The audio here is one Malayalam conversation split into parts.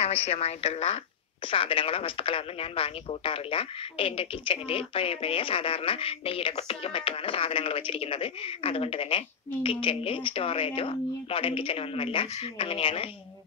അനാവശ്യമായിട്ടുള്ള സാധനങ്ങളോ വസ്തുക്കളോ ഒന്നും ഞാൻ വാങ്ങി കൂട്ടാറില്ല. എന്റെ കിച്ചണിൽ പഴയ സാധാരണ നെയ്യുടെ കൊട്ടയിലും മറ്റുമാണ് സാധനങ്ങൾ വെച്ചിരിക്കുന്നത്. അതുകൊണ്ട് തന്നെ കിച്ചണിൽ സ്റ്റോറേജോ മോഡേൺ കിച്ചണോ ഒന്നുമല്ല. അങ്ങനെയാണ്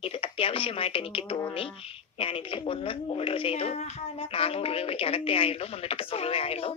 ഇത് അത്യാവശ്യമായിട്ട് എനിക്ക് തോന്നി. ഞാനിതിൽ ഒന്ന് ഓർഡർ ചെയ്തു. 400 രൂപയ്ക്ക് അകത്തേ ആയുള്ളൂ, 390 രൂപ ആയുള്ളൂ.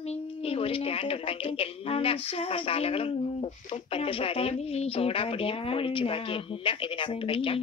ഈ ഒരു സ്റ്റാൻഡ് ഉണ്ടെങ്കിൽ എല്ലാ മസാലകളും ഉപ്പും പഞ്ചസാരയും സോഡാപ്പൊടിയും ഒഴിച്ച് ബാക്കി എല്ലാം ഇതിനകത്ത് വയ്ക്കാം.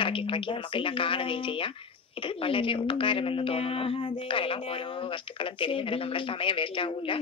കറക്കി കറക്കി നമുക്കെല്ലാം കാണുകയും ചെയ്യാം. ഇത് വളരെ ഉപകാരമെന്ന് തോന്നുന്നു. കാരണം ഓരോ വസ്തുക്കളും തിരിഞ്ഞു നമ്മുടെ സമയം വേസ്റ്റ് ആവൂല.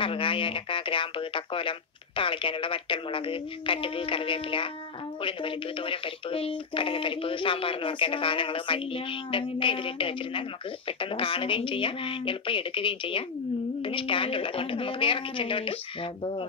കറുക, ഏലക്ക, ഗ്രാമ്പ്, തക്കോലം, താളിക്കാനുള്ള വറ്റൽമുളക്, കടുക്, കറിവേപ്പില, ഉഴുന്നുപരിപ്പ്, തോരപ്പരിപ്പ്, കടലപ്പരിപ്പ്, സാമ്പാറിന് വെക്കേണ്ട സാധനങ്ങൾ, മല്ലി, ഇതൊക്കെ ഇതിലിട്ട് വെച്ചിരുന്നാൽ നമുക്ക് പെട്ടെന്ന് കാണുകയും ചെയ്യാം, എളുപ്പം എടുക്കുകയും ചെയ്യാം. ഇതിന് സ്റ്റാൻഡ് ഉള്ളത് കൊണ്ട് നമുക്ക് വേറെ കിച്ചണിലോട്ട്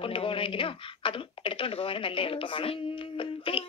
കൊണ്ടുപോകണമെങ്കിലോ അതും എടുത്തുകൊണ്ട് പോകാനും നല്ല എളുപ്പമാണ്. ഒത്തിരി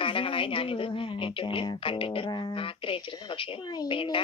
കാലങ്ങളായി ഞാനിത് യൂട്യൂബിൽ കണ്ടിട്ട് ആഗ്രഹിച്ചിരുന്നു. പക്ഷെ വേണ്ട,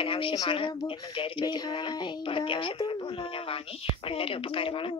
അനാവശ്യമാണ് എന്ന് വിചാരിച്ചു വെച്ചിരുന്നതാണ്. ഇപ്പൊ അത്യാവശ്യം വന്നപ്പോൾ ഒന്ന് ഞാൻ വാങ്ങി. വളരെ ഉപകാരമാണ്.